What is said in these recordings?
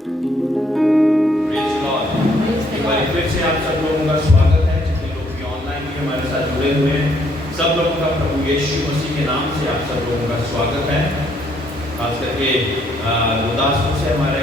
Praise Lord. एक बार फिर से आप सब लोगों का स्वागत है, जितने लोग भी ऑनलाइन भी हमारे साथ जुड़े हुए हैं, सब लोगों का प्रभु यीशु मसीह के नाम से आप सब लोगों का स्वागत है। खास करके गुरदासपुर से हमारे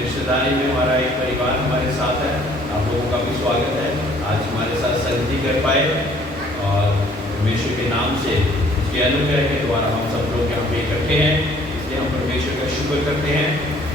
रिश्तेदारी में हमारा एक परिवार हमारे साथ है, आप लोगों का भी स्वागत है। आज हमारे साथ संगति कर पाए और परमेश्वर के नाम से उसके अनुग्रह के द्वारा हम सब लोग यहाँ पे इकट्ठे हैं, इसलिए हम परमेश्वर का शुक्र करते हैं।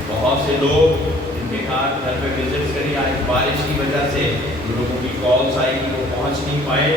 बहुत से लोग जिनके घर पे विजिट करी, आज बारिश की वजह से उन लोगों की कॉल्स आई कि वो पहुंच नहीं पाए,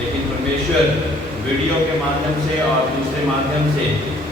लेकिन परमेश्वर वीडियो के माध्यम से और दूसरे माध्यम से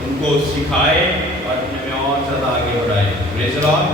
उनको सिखाए और अपने में और ज़्यादा आगे बढ़ाए। प्रेज़ लॉर्ड,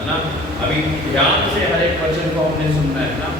है ना। अभी ध्यान से हर एक वचन को हमने सुनना है ना,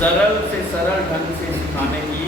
सरल से सरल ढंग से सिखाने की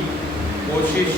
कोशिश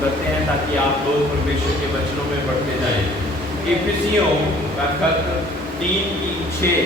करते हैं ताकि आप लोग परमेश्वर के वचनों में बढ़ते जाएं। इफिसियों का खत 3:6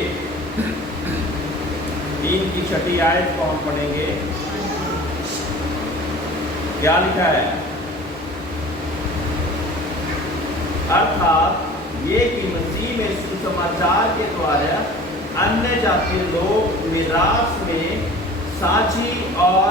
आयत को हम पढ़ेंगे। क्या लिखा है? अर्थात ये कि मसीह में सुसमाचार के द्वारा अन्य जातीय लोग मिरास में साझी और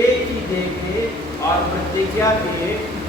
एक ही देह के और प्रतिज्ञा के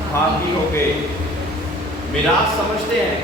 भागी हो गए। मिरास समझते हैं?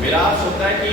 मिरास होता है कि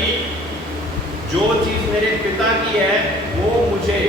जो चीज मेरे पिता की है वो मुझे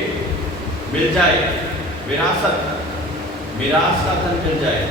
मिल जाए, मिरास का धन मिल जाए,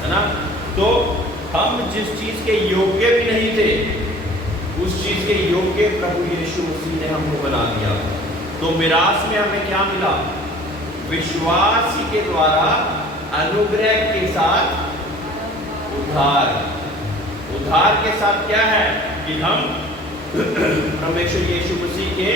है ना। तो हम जिस चीज के योग्य भी नहीं थे, उस चीज के योग्य प्रभु यीशु मसीह ने हमको बना दिया। तो मिरास में हमें क्या मिला? विश्वास ही के द्वारा अनुग्रह के साथ उद्धार। उद्धार के साथ क्या है कि हम परमेश्वर यीशु मसीह के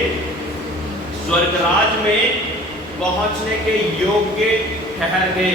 स्वर्गराज में पहुंचने के योग्य ठहर गए।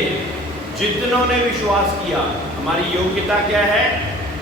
जितनों ने विश्वास किया। हमारी योग्यता क्या है?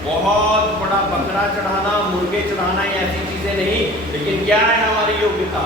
बहुत बड़ा बकरा चढ़ाना, मुर्गे चढ़ाना, ऐसी चीजें नहीं, लेकिन क्या है हमारी योग्यता?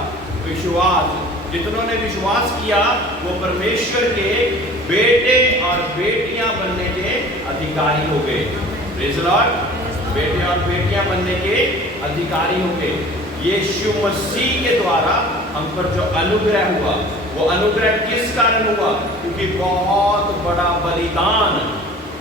विश्वास। जितनों ने विश्वास किया वो परमेश्वर के बेटे और बेटियां बनने के अधिकारी हो गए। Praise Lord. बेटे और बेटियां बनने के अधिकारी हो गए। यीशु मसीह के द्वारा हम पर जो अनुग्रह हुआ, वो अनुग्रह किस कारण हुआ? क्योंकि बहुत बड़ा बलिदान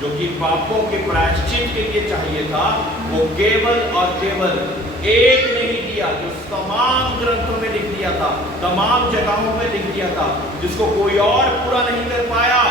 जो कि पापों के प्रायश्चित के लिए चाहिए था, वो केवल और केवल एक नहीं दिया, जो तमाम ग्रंथों में लिख दिया था, तमाम जगहों में लिख दिया था, जिसको कोई और पूरा नहीं कर पाया,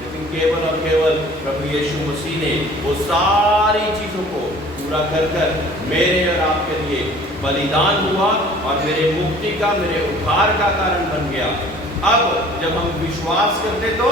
लेकिन केवल और केवल प्रभु यीशु मसीह ने वो सारी चीजों को पूरा कर कर मेरे और आपके लिए बलिदान हुआ और मेरे मुक्ति का, मेरे उद्धार का कारण बन गया। अब जब हम विश्वास करते तो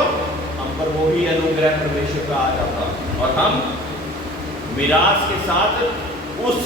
हम पर वही अनुग्रह परमेश्वर का आ जाता और हम मिरास के साथ उस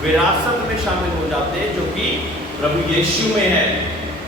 विरासत में शामिल हो जाते हैं जो कि प्रभु यीशु में है।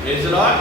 Praise Lord.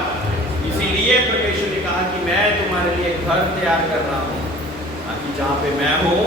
इसीलिए परमेश्वर ने कहा कि मैं तुम्हारे लिए घर तैयार कर रहा हूँ, ताकि जहाँ पे मैं हूँ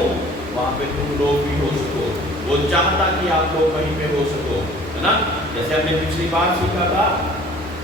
वहाँ पे तुम लोग भी हो सको। वो चाहता कि आप लोग वहीं पे हो सको, है ना। जैसे हमने पिछली बार सीखा था,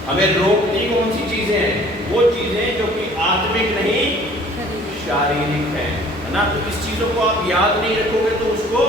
हमें रोकती कौन सी चीजें हैं? वो चीजें जो कि आत्मिक नहीं शारीरिक है ना। तो इस चीजों को आप याद नहीं रखोगे तो उसको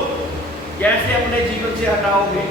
कैसे अपने जीवन से हटाओगे?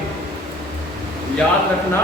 याद रखना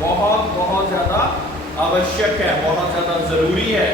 बहुत बहुत ज्यादा आवश्यक है, बहुत ज्यादा जरूरी है।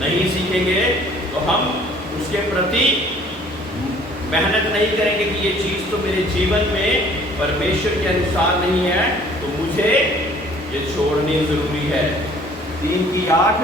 नहीं सीखेंगे तो हम उसके प्रति मेहनत नहीं करेंगे कि ये चीज तो मेरे जीवन में परमेश्वर के अनुसार नहीं है, तो मुझे ये छोड़नी जरूरी है। 3:8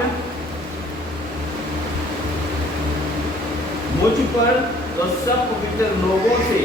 मुझ पर तो सब पवित्र लोगों से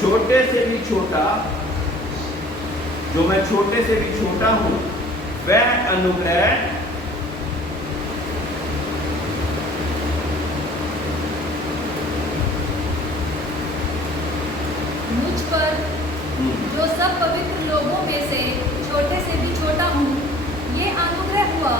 छोटे से भी छोटा, जो मैं छोटे से भी छोटा हूं, वह अनुग्रह मुझ पर जो सब पवित्र लोगों में से छोटे से भी छोटा हूँ, ये अनुग्रह हुआ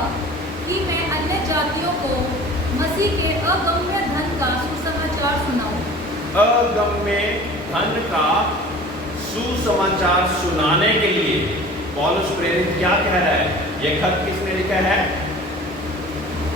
कि मैं अन्य जातियों को मसीह के अगम्य धन का सुसमाचार सुनाऊं। अगम्य धन का सुसमाचार सुनाने के लिए पौलुस प्रेरित क्या कह रहा है? ये खत किसने लिखा है?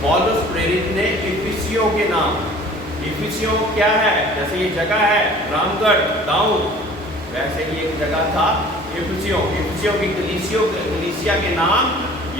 पौलुस प्रेरित ने इफिसियों के नाम इफिसियों क्या है, जैसे ये जगह है रामगढ़ दाऊद, वैसे ही एक जगह था इफिसियों की कलीसिया के नाम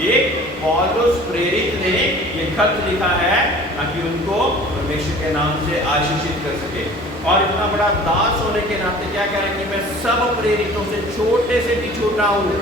ये पौलुस प्रेरित ने ये खत लिखा है ताकि उनको परमेश्वर के नाम से आशीषित कर सके। और इतना बड़ा दास होने के नाते क्या कह रहे हैं कि मैं सब प्रेरितों से छोटे से भी छोटा हूं,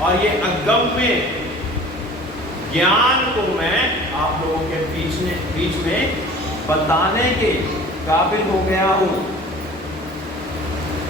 और ये अगम्य ज्ञान को मैं आप लोगों के बीच में बताने के काबिल हो गया हूं।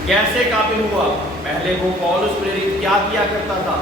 कैसे काबिल हुआ? पहले वो पौलुस प्रेरित क्या किया करता था?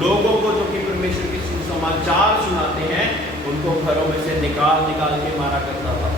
लोगों को जो कि परमेश्वर की सुसमाचार सुनाते हैं उनको घरों में से निकाल के मारा करता था।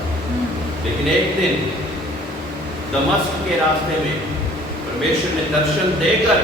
लेकिन एक दिन दमस्क के रास्ते में परमेश्वर ने दर्शन देकर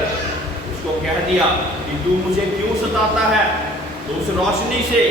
उसको कह दिया कि तू मुझे क्यों सताता है? तो उस रोशनी से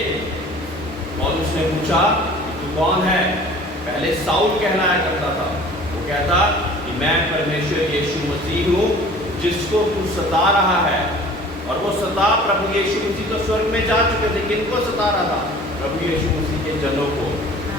पौलुस ने पूछा कि तू कौन है? पहले साउल कहलाया करता था। वो कहता कि मैं परमेश्वर यीशु मसीह हूँ जिसको तू सता रहा है। और वो सता प्रभु यीशु मसीह तो स्वर्ग में जा चुके थे, किनको सता रहा था? प्रभु यीशु मसीह के जनों को।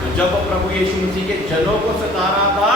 तो जब प्रभु यीशु मसीह के जनों को सता रहा था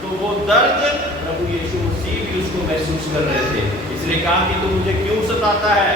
तो वो दर्द प्रभु यीशु मसीह भी उसको महसूस कर रहे थे, इसलिए कहा कि तू मुझे क्यों सताता है?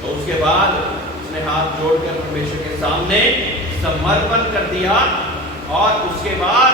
तो उसके बाद उसने हाथ जोड़कर परमेश्वर के सामने समर्पण कर दिया, और उसके बाद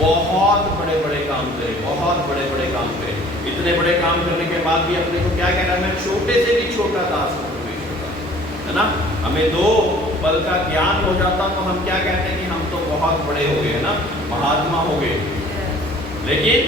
बहुत बड़े बड़े काम करे, बहुत बड़े बड़े काम करे। इतने बड़े काम करने के बाद भी अपने को क्या कह रहा है? मैं छोटे से भी छोटा दास हूं परमेश्वर का, है ना। हमें 2 पल का ज्ञान हो जाता तो हम क्या कहते हैं कि हम तो बहुत बड़े हो गए, है ना, महात्मा हो गए। लेकिन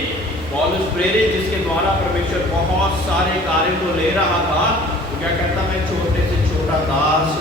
पौलुस प्रेरित जिसके द्वारा परमेश्वर बहुत सारे कार्यों को ले रहा था, तो क्या कहता? मैं छोटे से छोटा दास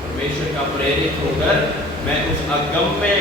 परमेश्वर का प्रेरित होकर मैं उस अगम्य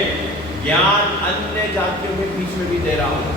ज्ञान अन्य जातियों के बीच में भी दे रहा हूँ।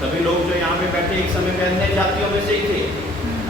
सभी लोग जो यहाँ पे बैठे एक समय में अन्य जातियों में से ही थे।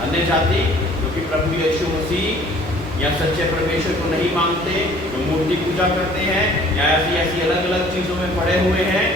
अन्य जाति जो कि प्रभु यीशु मसीह या सच्चे परमेश्वर को नहीं मानते, जो मूर्ति पूजा करते हैं या ऐसी अलग अलग चीजों में पड़े हुए हैं,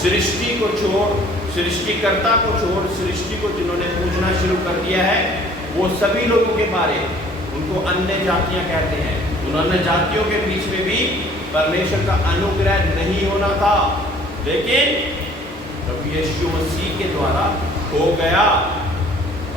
सृष्टि को छोड़, सृष्टिकर्ता को छोड़, सृष्टि को जिन्होंने पूजना शुरू कर दिया है, वो सभी लोगों के बारे उनको अन्य जातियां कहते हैं। उन अन्य जातियों के बीच में भी परमेश्वर का अनुग्रह नहीं होना था, लेकिन प्रभु यीशु मसीह के द्वारा हो गया।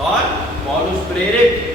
और पौलुस प्रेरित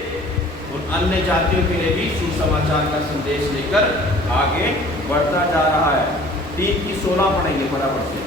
उन अन्य जातियों के लिए भी सुसमाचार का संदेश लेकर आगे बढ़ता जा रहा है। 3:16 पढ़ेंगे बराबर से।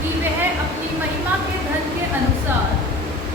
कि वह अपनी महिमा के धन के अनुसार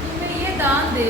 तुम्हें ये दान दे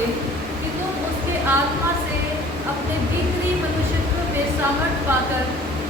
कि तुम उसके आत्मा से अपने भीतरी मनुष्यत्व में सामर्थ पाकर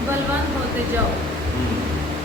बलवान होते जाओ।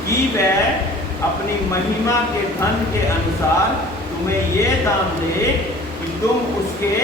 कि वह अपनी महिमा के धन के अनुसार तुम्हें ये दान दे कि तुम उसके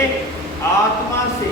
आत्मा से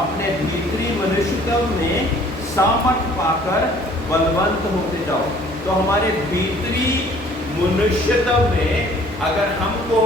अपने भीतरी मनुष्यत्व में सामर्थ पाकर बलवंत होते जाओ। तो हमारे भीतरी मनुष्यत्व में अगर हमको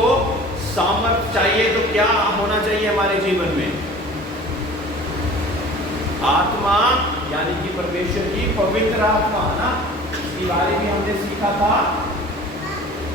सामर्थ चाहिए तो क्या होना चाहिए हमारे जीवन में? आत्मा, यानी कि परमेश्वर की पवित्र आत्मा ना। इसके बारे में हमने सीखा था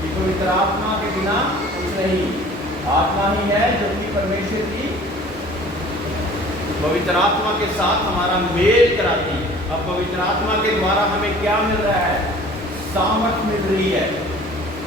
कि पवित्र आत्मा के बिना कुछ नहीं, आत्मा ही है जो कि परमेश्वर की पवित्र आत्मा के साथ हमारा मेल कराती है। अब पवित्र आत्मा के द्वारा हमें क्या मिल रहा है? सामर्थ मिल रही है।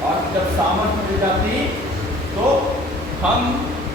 और जब सामर्थ मिल जाती तो हम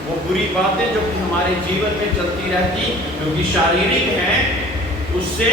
वो बुरी बातें जो कि हमारे जीवन में चलती रहती, जो कि शारीरिक हैं, उससे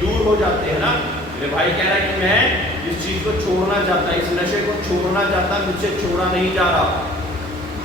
दूर हो जाते हैं ना। मेरे भाई कह रहा है कि मैं इस चीज को छोड़ना चाहता, इस नशे को छोड़ना चाहता, मुझसे छोड़ा नहीं जा रहा।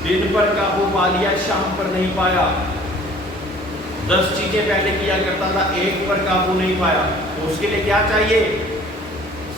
दिन पर काबू पा लिया, शाम पर नहीं पाया। 10 चीजें पहले किया करता था, एक पर काबू नहीं पाया। तो उसके लिए क्या चाहिए?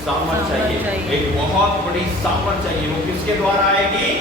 सामर्थ चाहिए। एक बहुत बड़ी सामर्थ चाहिए। वो किसके द्वारा आएगी?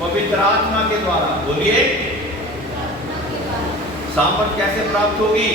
पवित्र आत्मा के द्वारा। बोलिए, सामर्थ कैसे प्राप्त होगी?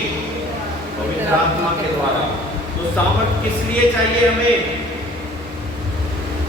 पवित्र आत्मा के द्वारा। तो सामर्थ किस लिए चाहिए हमें?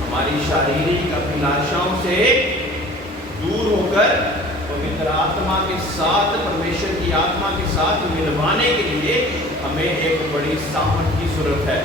हमारी शारीरिक अभिलाषाओं से दूर होकर पवित्र आत्मा के साथ, परमेश्वर की आत्मा के साथ मिलवाने के लिए हमें एक बड़ी सामर्थ की जरूरत है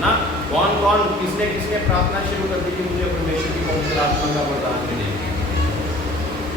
ना। कौन कौन किसने किसने प्रार्थना शुरू कर दी कि मुझे परमेश्वर की पवित्र आत्मा का वरदान मिले?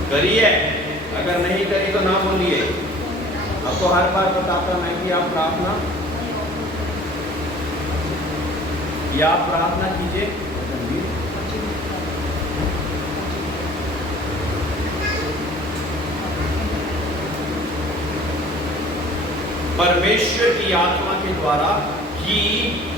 करिए, अगर नहीं करी तो ना बोलिए। आपको हर बार बताता मैं कि आप प्रार्थना कीजिए। परमेश्वर की आत्मा के द्वारा ही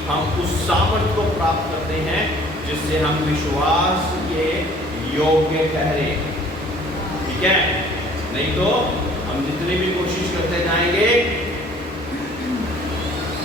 हम उस सामर्थ्य को प्राप्त करते हैं जिससे हम विश्वास के योग्य ठहरे। ठीक है, नहीं तो हम जितनी भी कोशिश करते जाएंगे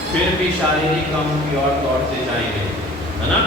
फिर भी शारीरिक कामों की ओर दौड़ते जाएंगे, है ना।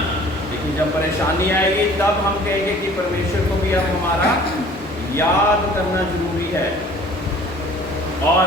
लेकिन जब परेशानी आएगी तब हम कहेंगे कि परमेश्वर को भी अब हमारा याद करना जरूरी है। और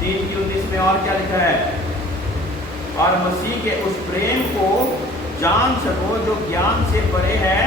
3:19 में और क्या लिखा है, और मसीह के उस प्रेम को जान सको जो ज्ञान से परे है,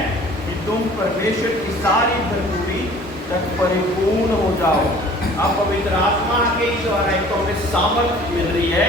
कि तुम परमेश्वर की सारी भरपूरी तक परिपूर्ण हो जाओ। अब पवित्र आत्मा के द्वारा एक तो हमें सामर्थ्य मिल रही है,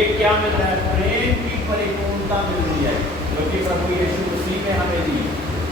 एक क्या मिल रहा है, प्रेम की परिपूर्णता मिल रही है, जो कि प्रभु यीशु मसीह ने हमें दी।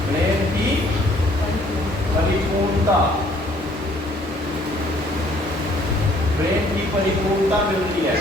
प्रेम की परिपूर्णता, प्रेम की परिपूर्णता मिल रही है।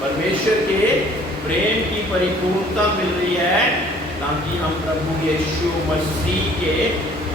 परमेश्वर के प्रेम की परिपूर्णता मिल रही है ताकि हम प्रभु यीशु मसीह के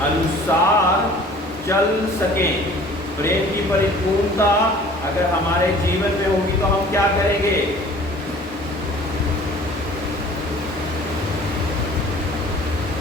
अनुसार चल सकें। प्रेम की परिपूर्णता अगर हमारे जीवन में होगी तो हम क्या करेंगे,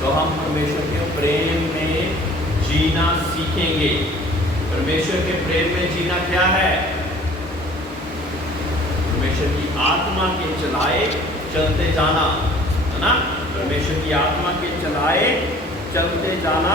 तो हम परमेश्वर के प्रेम में जीना सीखेंगे। परमेश्वर के प्रेम में जीना क्या है, परमेश्वर की आत्मा के चलाए चलते जाना, है ना। परमेश्वर की आत्मा के चलाए चलते जाना।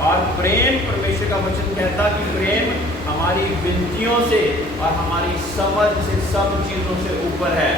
और प्रेम, परमेश्वर का वचन कहता कि प्रेम हमारी विनतियों से और हमारी समझ से, सब चीजों से ऊपर है।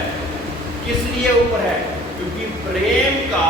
किस लिए ऊपर है, क्योंकि प्रेम का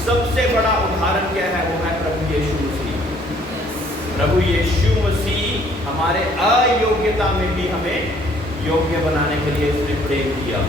सबसे बड़ा उदाहरण क्या है, वो है प्रभु यीशु मसीह। प्रभु यीशु मसीह हमारे अयोग्यता में भी हमें योग्य बनाने के लिए उसने प्रेम किया।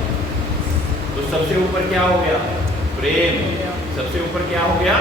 तो सबसे ऊपर क्या हो गया, प्रेम। सबसे ऊपर क्या हो गया,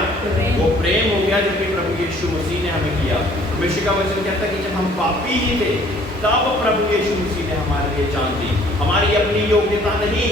वो प्रेम हो गया जो कि प्रभु यीशु मसीह ने हमें किया। परमेश्वर का वचन कहता है कि जब हम पापी ही थे तब प्रभु यीशु मसीह ने हमारे लिए जान दी। हमारी अपनी योग्यता नहीं,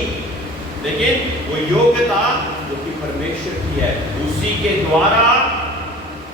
लेकिन वो योग्यता जो कि परमेश्वर की है, उसी के द्वारा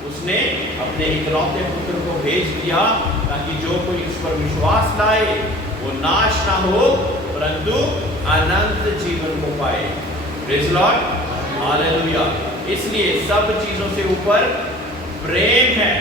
उसने अपने इकलौते पुत्र को भेज दिया ताकि जो कोई इस पर विश्वास लाए वो नाश ना हो परंतु अनंत जीवन को पाए। Praise Lord, hallelujah. इसलिए सब चीजों से ऊपर प्रेम है।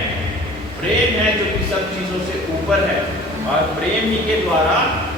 प्रेम है जो कि सब चीजों से ऊपर है, और प्रेम ही के द्वारा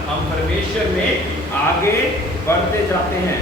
हम परमेश्वर में आगे बढ़ते जाते हैं।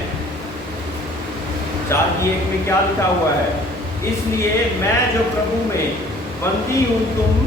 4:1 में क्या लिखा हुआ है, इसलिए मैं जो प्रभु में बंदी हूँ तुम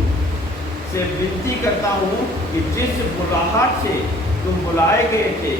से विनती करता हूँ कि जिस बुलाहट से तुम बुलाए गए थे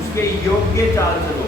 उसके योग्य चाल चलो।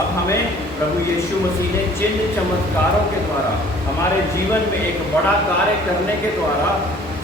अब हमें प्रभु यीशु मसीह ने चिन्ह चमत्कारों के द्वारा हमारे जीवन में एक बड़ा कार्य करने के द्वारा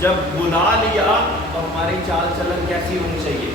जब बुला लिया तो हमारी चाल चलन कैसी होनी चाहिए,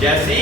जैसी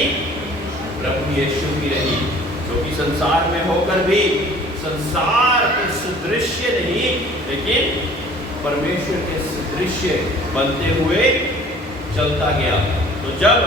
प्रभु यीशु की रही, जो कि संसार में होकर भी संसार के सदृश्य नहीं लेकिन परमेश्वर के सदृश्य बनते हुए चलता गया। तो जब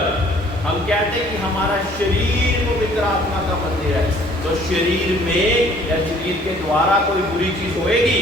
हम कहते हैं कि हमारा शरीर पवित्र आत्मा का मंदिर है, तो शरीर में या शरीर के द्वारा कोई बुरी चीज होएगी,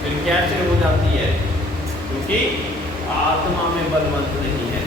फिर कैसे हो जाती है, क्योंकि आत्मा में बलवंत नहीं है।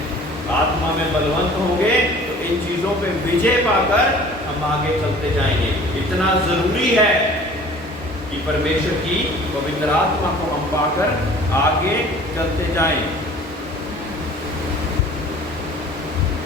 आत्मा में बलवंत होंगे तो इन चीजों पे विजय पाकर हम आगे चलते जाएंगे। इतना जरूरी है कि परमेश्वर की पवित्र आत्मा को हम पाकर आगे चलते जाएं।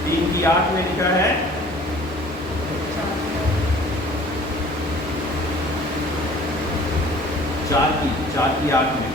3:8 में लिखा है, 4:8 में,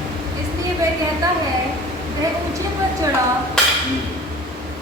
इसलिए वह कहता है वह ऊंचे पर चढ़ा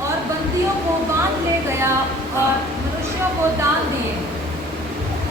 और बंदियों को बांध ले गया और मनुष्यों को दान दिए।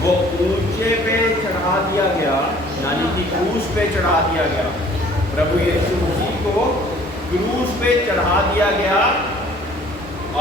वो ऊंचे पे चढ़ा दिया गया, यानी कि क्रूस पे चढ़ा दिया गया। प्रभु यीशु मसीह को क्रूस पे चढ़ा दिया गया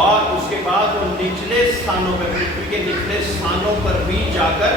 और उसके बाद वो निचले स्थानों पर, पृथ्वी के निचले स्थानों पर भी जाकर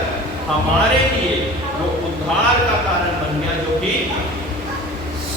हमारे लिए वो उद्धार का कारण बन गया, जो कि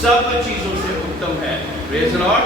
सब चीजों से उत्तम है। Praise Lord,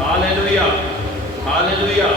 hallelujah, hallelujah.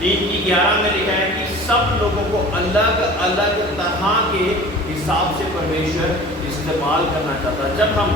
3:11 में लिखा है कि सब लोगों को अलग अलग तरह के हिसाब से परमेश्वर इस्तेमाल करना चाहता है। जब हम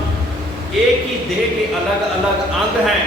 एक ही देह के अलग अलग अंग हैं,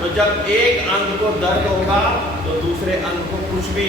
तो जब एक अंग को दर्द होगा तो दूसरे अंग को कुछ भी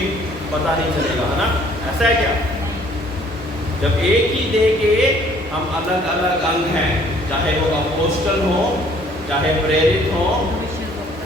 पता नहीं चलेगा, है ना? ऐसा है क्या? जब एक ही देह के हम अलग अलग अंग हैं, चाहे वो अपोस्टल हो, चाहे प्रेरित हो,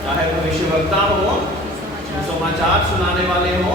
चाहे भविष्यवक्ता हो, समाचार सुनाने वाले हो,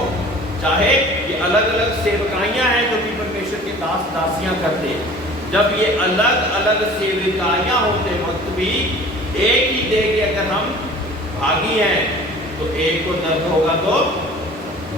चाहे ये अलग अलग सेवकाइयां हैं जो कि परमेश्वर के दास दासियां करते हैं। जब ये अलग अलग सेवकाइयां होते वक्त भी एक ही देह के अगर हम भागी हैं, तो एक को दर्द होगा तो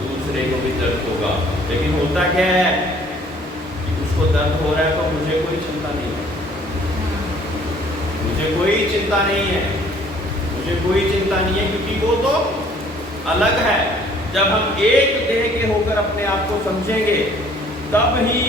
दूसरे को भी दर्द होगा। लेकिन होता क्या है कि उसको दर्द हो रहा है तो मुझे कोई चिंता नहीं है, मुझे कोई चिंता नहीं है, मुझे कोई चिंता नहीं है, क्योंकि वो तो अलग है। जब हम एक देह के होकर अपने आप को समझेंगे, तब ही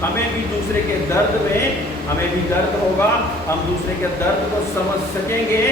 हमें भी दूसरे के दर्द में हमें भी दर्द होगा, हम दूसरे के दर्द को समझ सकेंगे,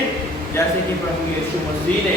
जैसे कि प्रभु यीशु मसीह ने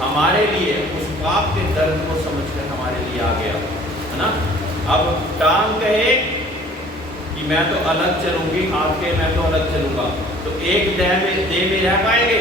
हमारे लिए उस पाप के दर्द को समझकर हमारे लिए आ गया, है ना? अब टांग कहे कि मैं तो अलग चलूंगी, हाथ के मैं तो अलग चलूंगा, तो एक देह में रह पाएंगे?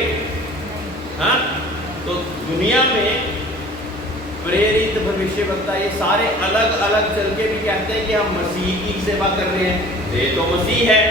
हाँ? तो दुनिया में प्रेरित भविष्यवक्ता ये सारे अलग अलग चल के भी कहते हैं कि हम मसीह की सेवा कर रहे हैं, ये तो मसीह है।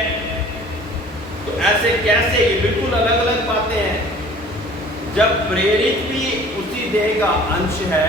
तो ऐसे कैसे? ये बिल्कुल अलग अलग बातें हैं। जब प्रेरित भी उसी देह का अंश है,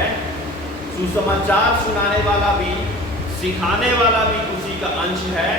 सुसमाचार सुनाने वाला भी, सिखाने वाला भी उसी का अंश है,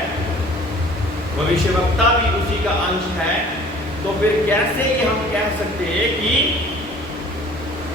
भविष्यवक्ता भी उसी का अंश है, तो फिर कैसे ये हम कह सकते हैं कि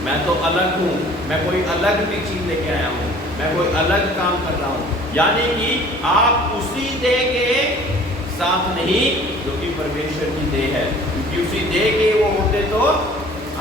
मैं तो अलग हूं, मैं कोई अलग भी चीज लेके आया हूं, मैं कोई अलग काम कर रहा हूं? यानी कि आप उसी देह के साथ नहीं जो कि परमेश्वर की देह है, क्योंकि उसी देह के वो होते तो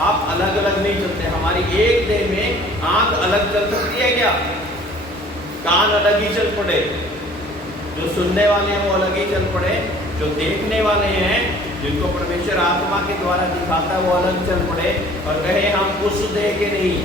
आप अलग अलग नहीं चलते। हमारी एक देह में आंख अलग चल सकती है क्या? कान अलग ही चल पड़े, जो सुनने वाले हैं वो अलग ही चल पड़े, जो देखने वाले हैं जिनको परमेश्वर आत्मा के द्वारा दिखाता है वो अलग चल पड़े और कहे हम उस देह के नहीं।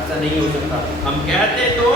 ऐसा नहीं हो सकता। हम कहते तो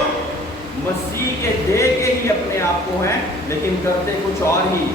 मसीह के देह के ही अपने आप को हैं, लेकिन करते कुछ और ही।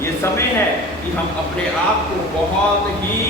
ये समय है कि हम अपने आप को बहुत ही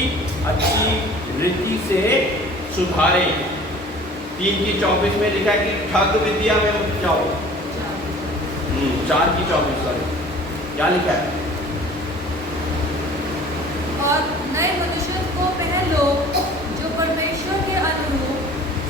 अच्छी रीति से सुधारें। 3:24 में लिखा है कि ठग विद्या में मत जाओ। 4:24 सॉरी, क्या लिखा है? और नए मनुष्य को पहन लो, जो परमेश्वर के अनुरूप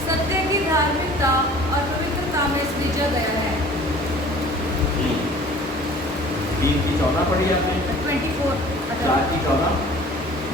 सत्य की धार्मिकता और पवित्रता में सृजा गया है। 3:14 पढ़ी आपने? 24 4:14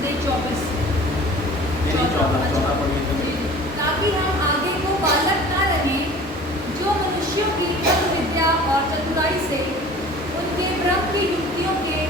नहीं 24 14 पढ़ी। ताकि हम आगे को बालक ना रहे, जो मनुष्यों की ठग विद्या और चतुराई से, उनके भ्रम की युक्तियों के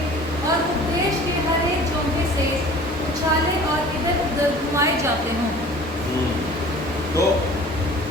और उपदेश के हर एक झोंके से उछाले और इधर उधर घुमाए जाते हों। तो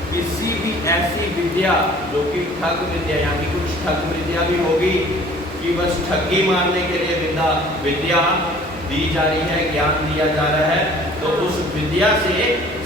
किसी भी ऐसी विद्या जो कि ठग विद्या, यानी कुछ ठग विद्या भी होगी कि बस ठगी मारने के लिए विद्या दी जा रही है, ज्ञान दिया जा रहा है, तो उस विद्या से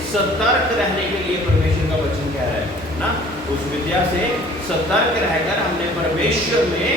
सतर्क रहने के लिए परमेश्वर का वचन कह रहा है ना। उस विद्या से सतर्क रहकर हमने परमेश्वर में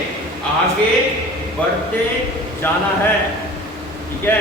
आगे बढ़ते जाना है, ठीक है।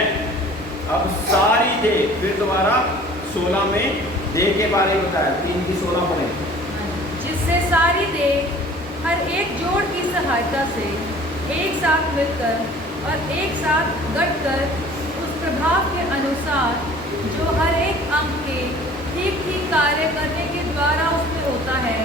अब सारी देह, फिर दोबारा 16 में देह के बारे में बताया, 3:16 पढ़े। जिससे सारी देह हर एक जोड़ की सहायता से एक साथ मिलकर और एक साथ गठकर उस प्रभाव के अनुसार जो हर एक अंग के ठीक ठीक कार्य करने के द्वारा उसमें होता है,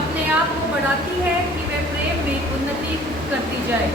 अपने आप को बढ़ाती है कि वह प्रेम में उन्नति करती जाए।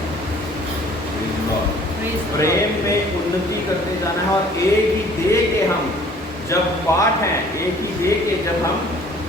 प्रेम में उन्नति करते जाना है। और एक ही देह के हम जब पार्ट हैं, एक ही देह के जब हम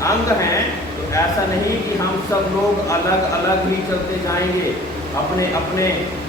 अंग हैं, तो ऐसा नहीं कि हम सब लोग अलग अलग ही चलते जाएंगे अपने अपने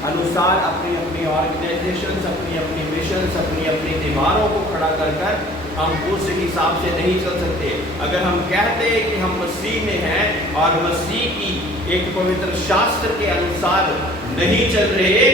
अनुसार, अपनी अपनी ऑर्गेनाइजेशन, अपनी अपनी मिशन, अपनी अपनी दीवारों को खड़ा कर कर हम उस हिसाब से नहीं चल सकते। अगर हम कहते हैं कि हम मसीह में हैं और मसीह की एक पवित्र शास्त्र के अनुसार नहीं चल रहे,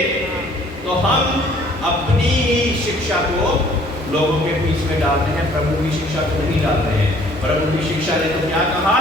तो हम अपनी ही शिक्षा को लोगों के बीच में डालते हैं, प्रभु की शिक्षा को नहीं डालते हैं। प्रभु की शिक्षा ने तो क्या कहा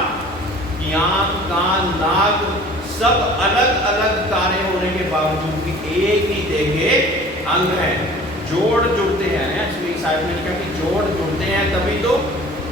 कि आंख, कान, नाक सब अलग अलग कार्य होने के बावजूद भी एक ही देह के अंग हैं, जोड़ जुड़ते हैं। इसमें साइड में लिखा कि जोड़ जुड़ते हैं, तभी तो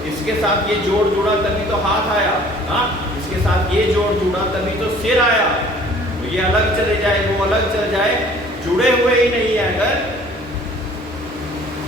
इसके साथ ये जोड़ जुड़ा तभी तो हाथ आया, हाँ, इसके साथ ये जोड़ जुड़ा तभी तो सिर आया। तो ये अलग चले जाए, वो अलग चल जाए, जुड़े हुए ही नहीं है अगर,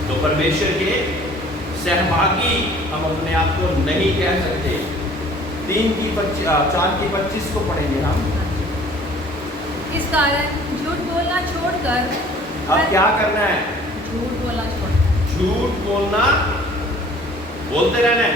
तो परमेश्वर के सहभागी हम अपने आप को नहीं कह सकते। 4:25 को पढ़ेंगे हम। इस कारण झूठ बोलना छोड़कर अब क्या करना है? झूठ बोलना छोड़कर झूठ बोलना बोलते रहना है,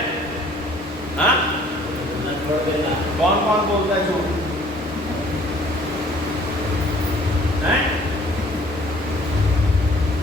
हाँ? कौन कौन बोलता है झूठ? हैं?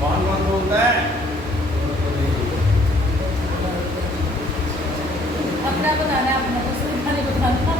कौन कौन बोलता है? अपना बताना है, अपना दूसरे का नहीं बताना।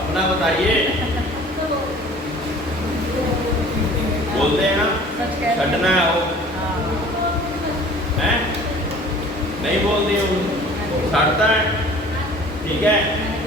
अपना बताइए। बोलते हैं ना, छटना है वो, हैं? नहीं बोलते हैं, छटता है, ठीक है?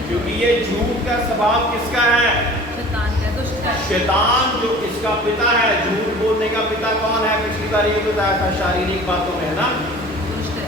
क्योंकि ये झूठ का स्वभाव किसका है? शैतान का, दुष्ट का। शैतान जो इसका पिता है। झूठ बोलने का पिता कौन है? पिछली बार ये बताया था शारीरिक बातों में, है ना?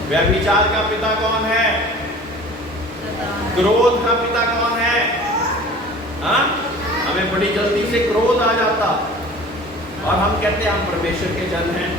व्यभिचार का पिता कौन है? क्रोध का पिता कौन है? हाँ, हमें बड़ी जल्दी से क्रोध आ जाता और हम कहते हैं हम परमेश्वर के जन हैं।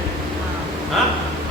हाँ,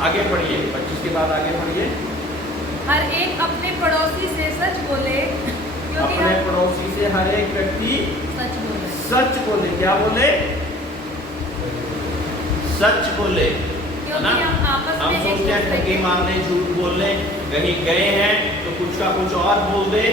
आगे पढ़िए, 25 के बाद आगे पढ़िए। हर एक अपने पड़ोसी से सच बोले, क्योंकि अपने पड़ोसी से हर एक व्यक्ति सच बोले। सच बोले। क्या बोले? सच बोले, है ना? क्योंकि हम आपस हम में एक सोचते हैं दूसरे ठगी के मारने, झूठ बोलने, कहीं गए हैं तो कुछ का कुछ और बोल दे।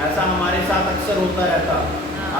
ऐसा हमारे साथ अक्सर होता रहता।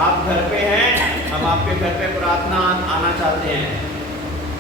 आप घर पे हैं, हम आपके घर पे प्रार्थना आना चाहते हैं,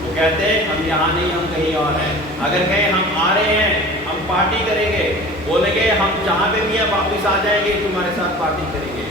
वो कहते हैं हम यहाँ नहीं, हम कहीं और हैं। अगर कहीं हम आ रहे हैं, हम पार्टी करेंगे, बोलेंगे हम जहाँ पे भी हैं वापिस आ जाएंगे, तुम्हारे साथ पार्टी करेंगे।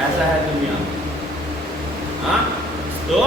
ऐसा है दुनिया, हाँ? तो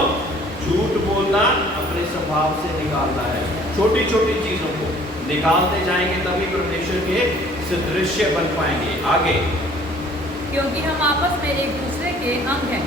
झूठ बोलना अपने स्वभाव से निकालना है। छोटी छोटी चीजों को निकालते जाएंगे तभी परमेश्वर के सदृश्य बन पाएंगे। आगे, क्योंकि हम आपस में एक दूसरे के अंग हैं।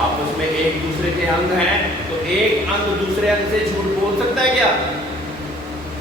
आपस में एक दूसरे के अंग हैं, तो एक अंग दूसरे अंग से झूठ बोल सकता है क्या?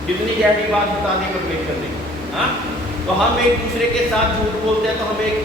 कितनी गहरी बात बता दी परमेश्वर ने, हाँ? तो हम एक दूसरे के साथ झूठ बोलते हैं तो हम एक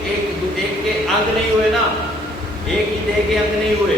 के अंग नहीं हुए ना, एक ही देह के अंग नहीं हुए।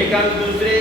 एक अंग दूसरे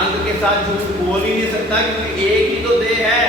अंग के साथ झूठ बोल ही नहीं सकता, क्योंकि एक ही तो देह है।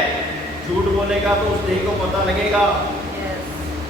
झूठ बोलेगा तो उस देह को पता लगेगा,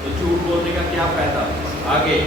तो झूठ बोलने का क्या फायदा? आगे,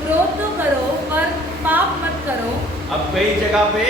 क्रोध तो करो पर पाप मत करो। अब कई जगह पे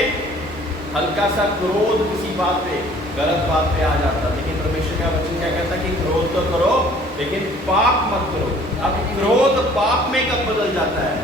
हल्का सा क्रोध किसी बात पे, गलत बात पे आ जाता, लेकिन परमेश्वर का वचन क्या कहता कि क्रोध तो करो लेकिन पाप मत करो। अब क्रोध पाप में कब बदल जाता है?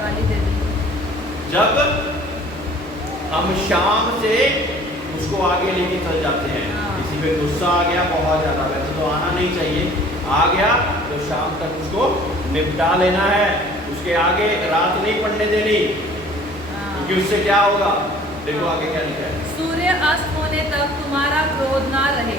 जब हम शाम से उसको आगे लेके चल जाते हैं। किसी पे गुस्सा आ गया बहुत ज्यादा, वैसे तो आना नहीं चाहिए, आ गया तो शाम तक उसको निपटा लेना है, उसके आगे रात नहीं पड़ने देनी, क्योंकि उससे क्या होगा? देखो आगे क्या लिखा है, सूर्य अस्त होने तक तुम्हारा क्रोध ना रहे।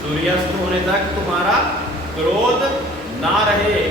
सूर्यास्त होने तक तुम्हारा क्रोध ना रहे।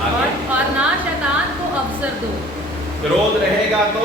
आगे, और ना शैतान को अवसर दो। क्रोध रहेगा तो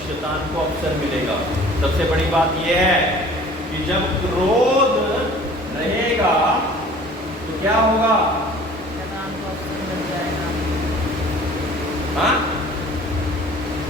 शैतान को अवसर मिलेगा। सबसे बड़ी बात यह है कि जब क्रोध रहेगा तो क्या होगा? शैतान को अवसर मिल जाएगा। हाँ,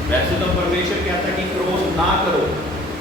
वैसे तो परमेश्वर कहता है कि क्रोध ना करो,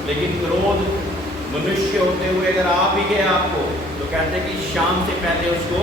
लेकिन क्रोध मनुष्य होते हुए अगर आ भी गया आपको, तो कहते हैं कि शाम से पहले उसको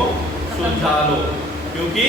सुलझा लो, क्योंकि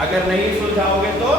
अगर नहीं सुलझाओगे तो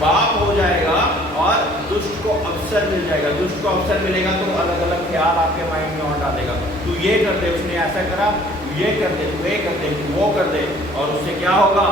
पाप हो जाएगा और दुष्ट को अवसर मिल जाएगा। दुष्ट को अवसर मिलेगा तो अलग अलग ख्याल आपके माइंड में और डालेगा, तू ये कर दे, उसने ऐसा करा, तू ये कर दे, तू ये कर दे, तू वो कर दे, और उससे क्या होगा?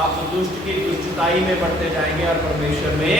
आप दुष्ट की दुष्टताई में बढ़ते जाएंगे और परमेश्वर में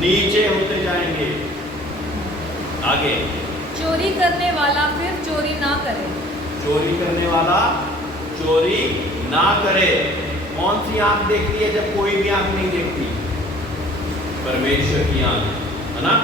नीचे होते जाएंगे। आगे, चोरी करने वाला फिर चोरी ना करे। चोरी करने वाला चोरी ना करे। कौन सी आंख देखती है जब कोई भी आंख नहीं देखती? परमेश्वर की आंख, है ना,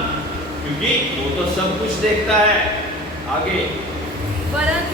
क्योंकि वो तो सब कुछ देखता है। आगे, वरन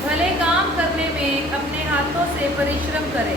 भले काम करने में अपने हाथों से परिश्रम करे।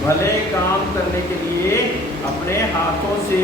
भले काम करने के लिए अपने हाथों से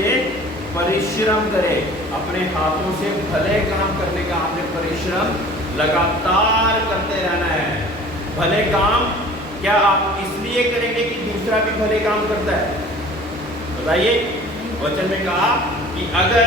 परिश्रम करे। अपने हाथों से भले काम करने का आपने परिश्रम लगातार करते रहना है। भले काम क्या आप इसलिए करेंगे कि दूसरा भी भले काम करता है? बताइए। वचन में कहा कि अगर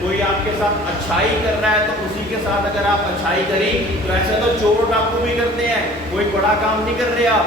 कोई आपके साथ अच्छाई कर रहा है तो उसी के साथ अगर आप अच्छाई करी, तो ऐसा तो चोर डाकू भी करते हैं, कोई बड़ा काम नहीं कर रहे आप,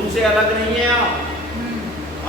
उनसे अलग नहीं है आप।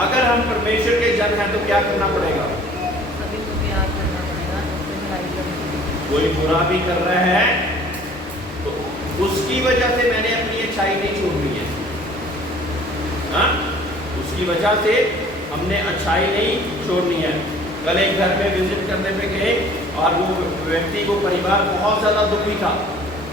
अगर हम परमेश्वर के जन हैं तो क्या करना पड़ेगा? सभी को प्यार करना पड़ेगा, सबसे लड़ाई करनी। कोई बुरा भी कर रहा है तो उसकी वजह से मैंने अपनी अच्छाई नहीं छोड़नी है। हाँ, उसकी वजह से हमने अच्छाई नहीं छोड़नी है। कल एक घर में विजिट करने पे गए और वो व्यक्ति को परिवार बहुत ज़्यादा दुखी था।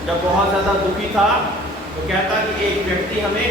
जब बहुत ज़्यादा दुखी था तो कहता कि एक व्यक्ति हमें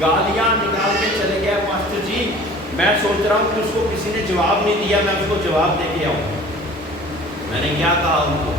गालियाँ निकाल के चले गया, मास्टर जी मैं सोच रहा हूँ कि उसको किसी ने जवाब नहीं दिया, मैं उसको जवाब दे के आऊँ। मैंने क्या कहा उनको,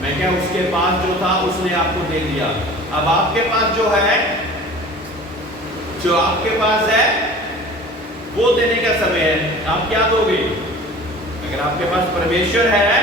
मैं क्या उसके पास जो था उसने आपको दे दिया, अब आपके पास जो है, जो आपके पास है वो देने का समय है। आप क्या दोगे? अगर आपके पास परमेश्वर है,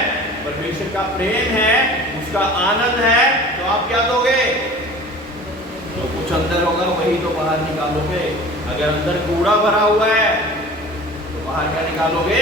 परमेश्वर का प्रेम है, उसका आनंद है, तो आप क्या दोगे? जो कुछ अंदर होगा वही तो बाहर निकालोगे। अगर अंदर कूड़ा भरा हुआ है तो बाहर क्या निकालोगे?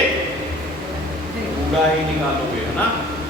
कूड़ा ही निकालोगे, है ना।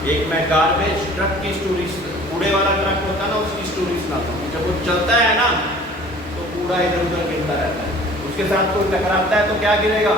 एक मैं गार्बेज ट्रक की स्टोरी, कूड़े वाला ट्रक होता है ना, उसकी स्टोरी सुनाता हूँ। जब वो चलता है ना तो कूड़ा इधर उधर गिरता रहता है, उसके साथ कोई टकराता है तो क्या गिरेगा?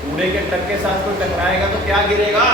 कूड़े के ट्रक के साथ कोई टकराएगा तो क्या गिरेगा?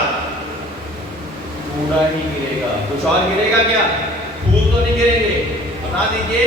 कूड़ा ही गिरेगा, कुछ और गिरेगा क्या? फूल तो नहीं गिरेंगे। बता दीजिए।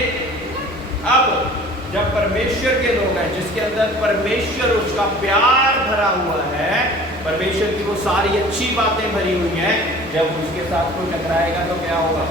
अब जब परमेश्वर के लोग हैं, जिसके अंदर परमेश्वर उसका प्यार भरा हुआ है, परमेश्वर की वो सारी अच्छी बातें भरी हुई हैं, जब उसके साथ कोई टकराएगा तो क्या होगा?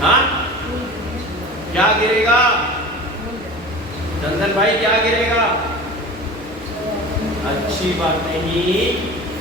हाँ, क्या गिरेगा? चंदन भाई क्या गिरेगा? अच्छी बातें ही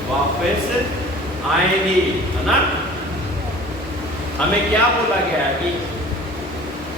वापस आएंगी, है ना। हमें क्या बोला गया है कि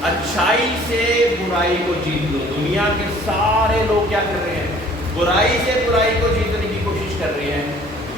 अच्छाई से बुराई को जीत लो। दुनिया के सारे लोग क्या कर रहे हैं? बुराई से बुराई को जीतने की कोशिश कर रहे हैं।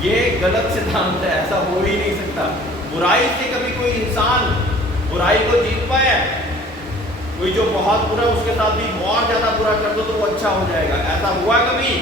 ये गलत सिद्धांत है, ऐसा हो ही नहीं सकता। बुराई से कभी कोई इंसान बुराई को जीत पाया? कोई जो बहुत बुरा उसके साथ भी बहुत ज्यादा बुरा कर दो तो वो अच्छा हो जाएगा, ऐसा हुआ कभी?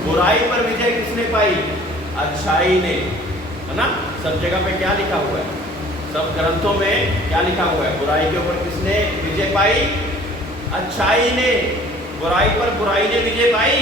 बुराई पर विजय किसने पाई? अच्छाई ने, है ना। सब जगह पे क्या लिखा हुआ है? सब ग्रंथों में क्या लिखा हुआ है? बुराई के ऊपर किसने विजय पाई? अच्छाई ने। बुराई पर बुराई ने विजय पाई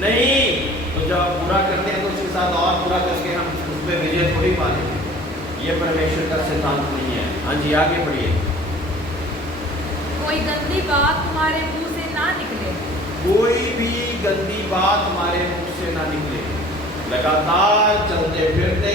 नहीं। तो जब आप बुरा करते हैं तो उसके साथ और बुरा करके हम उस पर विजय थोड़ी पा लेंगे। ये परमेश्वर का सिद्धांत नहीं है। हाँ जी, आगे बढ़िए। कोई गंदी बात तुम्हारे मुंह से ना निकले। कोई भी गंदी बात हमारे मुंह से ना निकले। लगातार चलते फिरते,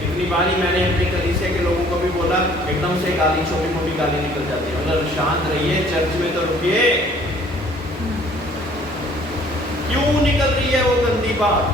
कितनी बारी मैंने अपने कलीसिया के लोगों को भी बोला, एकदम से गाली, छोटी मोटी गाली निकल जाती है, मतलब शांत रहिए, चर्च में तो रुकिए। क्यों निकल रही है वो गंदी बात?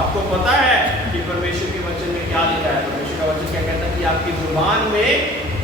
आपको पता है कि परमेश्वर के वचन में क्या लिखा है? परमेश्वर का वचन क्या कहता है कि आपकी जुबान में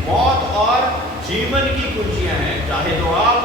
मौत और जीवन की कुंजियां हैं। चाहे तो आप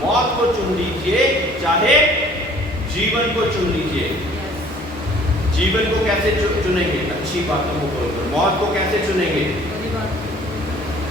मौत को चुन लीजिए, चाहे जीवन को चुन लीजिए। जीवन को कैसे चुनेंगे? अच्छी बातों को बोलकर। मौत को कैसे चुनेंगे?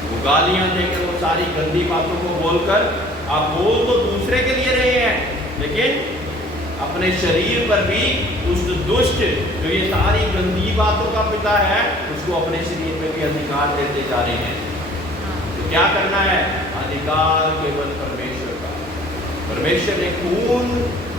वो गालियां देकर, वो सारी गंदी बातों को बोलकर। आप बोल तो दूसरे के लिए रहे हैं, लेकिन अपने शरीर पर भी उस दुष्ट जो ये सारी गंदी बातों का पिता है, उसको अपने शरीर पे भी अधिकार देते जा रहे हैं। तो क्या करना है? अधिकार केवल परमेश्वर का। परमेश्वर ने खून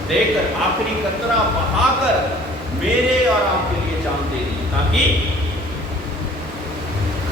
देकर, आखिरी कतरा बहाकर मेरे और आपके लिए जान दे दी, ताकि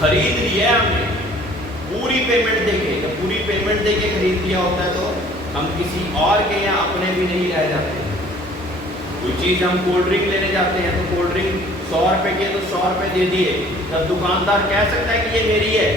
खरीद लिया हमने पूरी पेमेंट देके। जब पूरी पेमेंट देके खरीद लिया होता है तो हम किसी और के यहाँ अपने भी नहीं रह जाते। कोई चीज हम कोल्ड ड्रिंक लेने जाते हैं तो कोल्ड ड्रिंक 100 रुपए की है तो 100 रुपए दे दिए, तब दुकानदार कह सकता है कि ये मेरी है?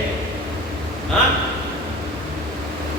हाँ,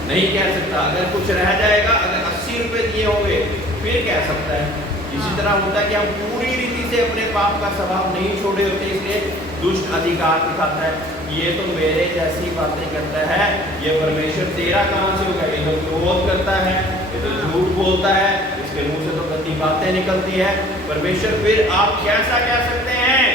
नहीं कह सकता। अगर कुछ रह जाएगा, अगर 80 80 रुपए दिए होंगे फिर कह सकता है। इसी तरह होता है कि हम पूरी रीति से अपने पाप का स्वभाव नहीं छोड़े होते, इसलिए दुष्ट अधिकार दिखाता है, ये तो मेरे जैसी बातें करता है, ये परमेश्वर तेरा कहाँ से होगा, ये तो क्रोध करता है, ये तो झूठ बोलता है, इसके मुंह से तो गंदी बातें निकलती है। परमेश्वर फिर आप कैसा कह सकते हैं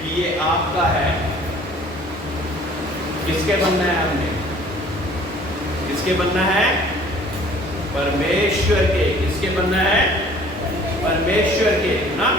कि ये आपका है? किसके बनना है हमने? किसके बनना है? परमेश्वर के। किसके बनना है? परमेश्वर के ना।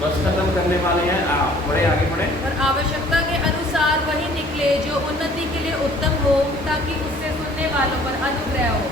बस खत्म करने वाले हैं, आप बढ़े आगे बढ़े। और आवश्यकता के अनुसार वही निकले जो उन्नति के लिए उत्तम हो, ताकि उससे सुनने वालों पर अनुग्रह हो।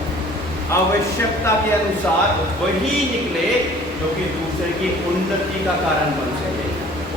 आवश्यकता के अनुसार वही निकले जो कि दूसरे की उन्नति का कारण बन सके।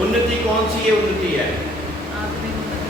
उन्नति कौन सी है? उन्नति है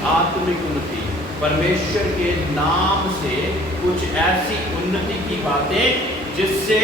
आत्मिक उन्नति। परमेश्वर के नाम से कुछ ऐसी उन्नति की बातें जिससे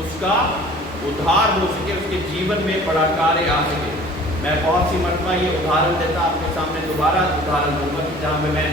उसका उद्धार हो सके, उसके जीवन में बड़ा कार्य आ सके। मैं बहुत सी मरतबा ये उदाहरण देता आपके सामने दोबारा उदाहरण दूंगा कि जहाँ पे मैं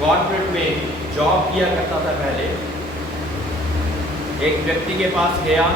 कॉर्पोरेट में जॉब किया करता था पहले, एक व्यक्ति के पास गया,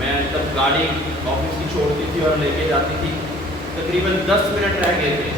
मैं तब गाड़ी ऑफिस की छोड़ती थी और लेके जाती थी। तकरीबन 10 मिनट रह गए थे,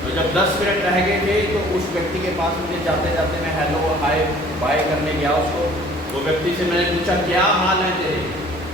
तो जब 10 मिनट रह गए थे तो उस व्यक्ति के पास मुझे जाते जाते मैं हेलो हाय बाय करने गया उसको। वो व्यक्ति से मैंने पूछा क्या हाल है तेरे?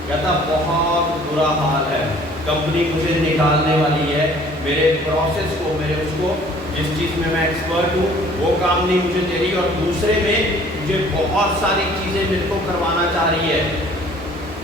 कहता बहुत बुरा हाल है, कंपनी मुझे निकालने वाली है, मेरे प्रोसेस को, मेरे उसको जिस चीज़ में मैं एक्सपर्ट हूँ वो काम नहीं मुझे दे रही, और दूसरे में मुझे बहुत सारी चीज़ें मेरे को करवाना चाह रही है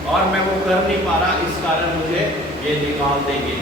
और मैं वो कर नहीं पा रहा, इस कारण मुझे ये निकाल देंगे।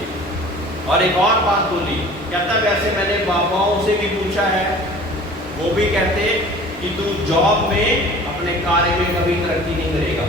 और एक और बात बोली, कहता वैसे मैंने बाबाओं से भी पूछा है, वो भी कहते कि तू जॉब में अपने कार्य में कभी तरक्की नहीं करेगा।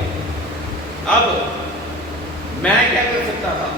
अब मैं क्या कर सकता था?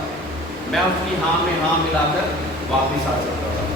मैं उसकी हाँ में हाँ मिलाकर वापिस आ सकता था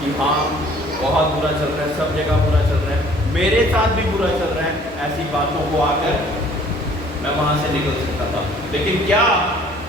कि हाँ बहुत बुरा चल रहा है, सब जगह बुरा चल रहा है, मेरे साथ भी बुरा चल रहा है, ऐसी बातों को आकर मैं वहां से निकल सकता था। लेकिन क्या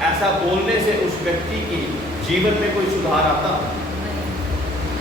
ऐसा बोलने से उस व्यक्ति की जीवन में कोई सुधार आता?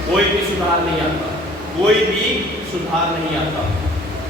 कोई भी सुधार नहीं आता, कोई भी सुधार नहीं आता।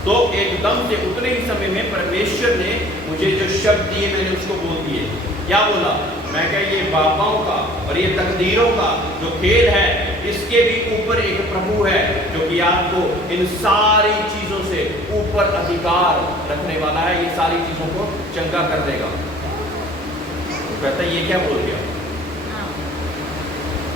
तो एकदम से उतने ही समय में परमेश्वर ने मुझे जो शब्द दिए मैंने उसको बोल दिए। क्या बोला? मैं क्या ये बाबाओं का और ये तकदीरों का जो खेल है, इसके भी ऊपर एक प्रभु है जो कि आपको इन सारी चीजों से ऊपर अधिकार रखने वाला है, ये सारी चीजों को चंगा कर देगा। तो कहता है ये क्या बोल गया?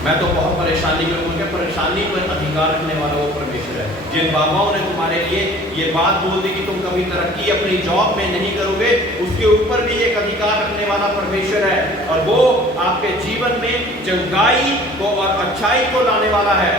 मैं तो बहुत परेशानी में हूँ। क्या परेशानी पर अधिकार रखने वाला वो परमेश्वर है। जिन बाबाओं ने तुम्हारे लिए ये बात बोल दी कि तुम कभी तरक्की अपनी जॉब में नहीं करोगे, उसके ऊपर भी एक अधिकार रखने वाला परमेश्वर है, और वो आपके जीवन में चंगाई को और अच्छाई को लाने वाला है।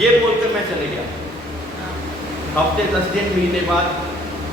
ये बोलकर मैं चले गया। हफ्ते 10 दिन महीने बाद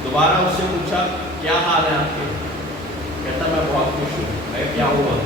दोबारा उससे पूछा क्या हाल है आपके? कहता मैं बहुत खुश हूँ। मैं क्या हुआ?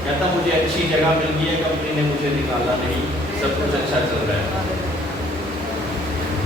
कहता मुझे अच्छी जगह मिल गई है, कंपनी ने मुझे निकाला नहीं, सब कुछ अच्छा चल रहा है।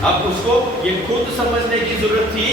अब उसको ये खुद समझने की जरूरत थी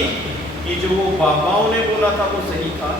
कि जो वो बाबाओं ने बोला था वो सही था,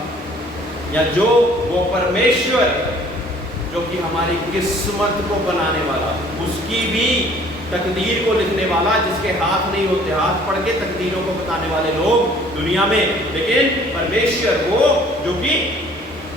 या जो वो परमेश्वर जो कि हमारी किस्मत को बनाने वाला, उसकी भी तकदीर को लिखने वाला, जिसके हाथ नहीं होते, हाथ पढ़ के तकदीरों को बताने वाले लोग दुनिया में, लेकिन परमेश्वर वो जो कि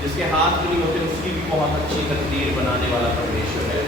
जिसके हाथ नहीं होते, उसकी भी बहुत अच्छी तकदीर बनाने वाला परमेश्वर है।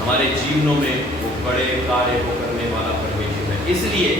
हमारे जीवनों में वो बड़े कार्य को करने वाला परमेश्वर है। इसलिए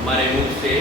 हमारे मुख से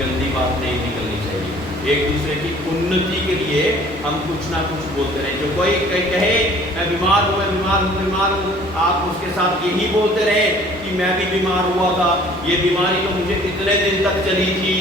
गंदी बात नहीं निकलनी चाहिए। एक दूसरे की उन्नति के लिए हम कुछ ना कुछ बोलते रहे। जो कोई कहे मैं बीमार हूँ, मैं बीमार हूँ, बीमार हूँ, आप उसके साथ यही बोलते रहे कि मैं भी बीमार हुआ था, ये बीमारी तो मुझे कितने दिन तक चली थी,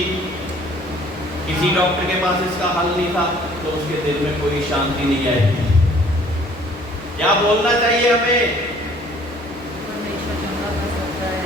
किसी डॉक्टर के पास इसका हल नहीं था, तो उसके दिल में कोई शांति नहीं आएगी। क्या बोलना चाहिए हमें?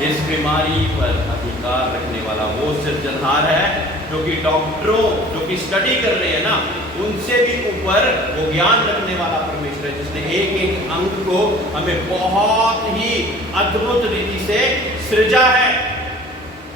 इस बीमारी पर अधिकार रखने वाला वो सिरजनहार है जो कि डॉक्टरों जो कि स्टडी कर रहे हैं ना, उनसे भी ऊपर वो ज्ञान रखने वाला परमेश्वर है, जिसने एक एक अंग को हमें बहुत ही अद्भुत रीति से सृजा है।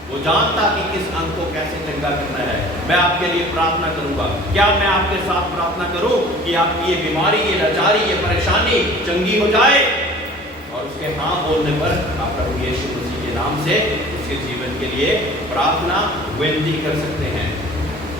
वो जानता कि किस अंग को कैसे चंगा करना है। मैं आपके लिए प्रार्थना करूंगा। क्या मैं आपके साथ प्रार्थना करूं कि आपकी ये बीमारी, ये लाचारी, ये परेशानी चंगी हो जाए, और उसके हाँ बोलने पर आप प्रभु यीशु मसीह के नाम से उसके जीवन उनके लिए प्रार्थना विनती कर सकते हैं।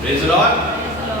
Praise the Lord,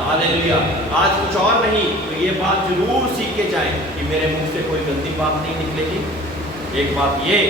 hallelujah. आज कुछ और नहीं तो ये बात जरूर सीख के जाएं कि मेरे मुंह से कोई गंदी बात नहीं निकलेगी। एक बात ये,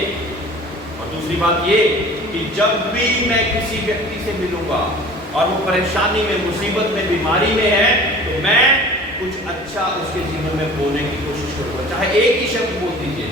और दूसरी बात ये कि जब भी मैं किसी व्यक्ति से मिलूंगा और वो परेशानी में, मुसीबत में, बीमारी में है, तो मैं कुछ अच्छा उसके जीवन में बोलने की कोशिश करूंगा। चाहे एक ही शब्द बोल दीजिए,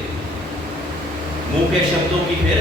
मुंह के शब्दों की फिर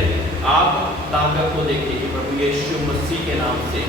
आप ताकत को देखिए कि प्रभु यीशु मसीह के नाम से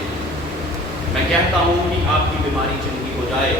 मैं कहता हूं कि आपकी बीमारी चंगी हो जाए,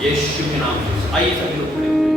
यीशु के नाम से। आइए सभी लोग खड़े हों।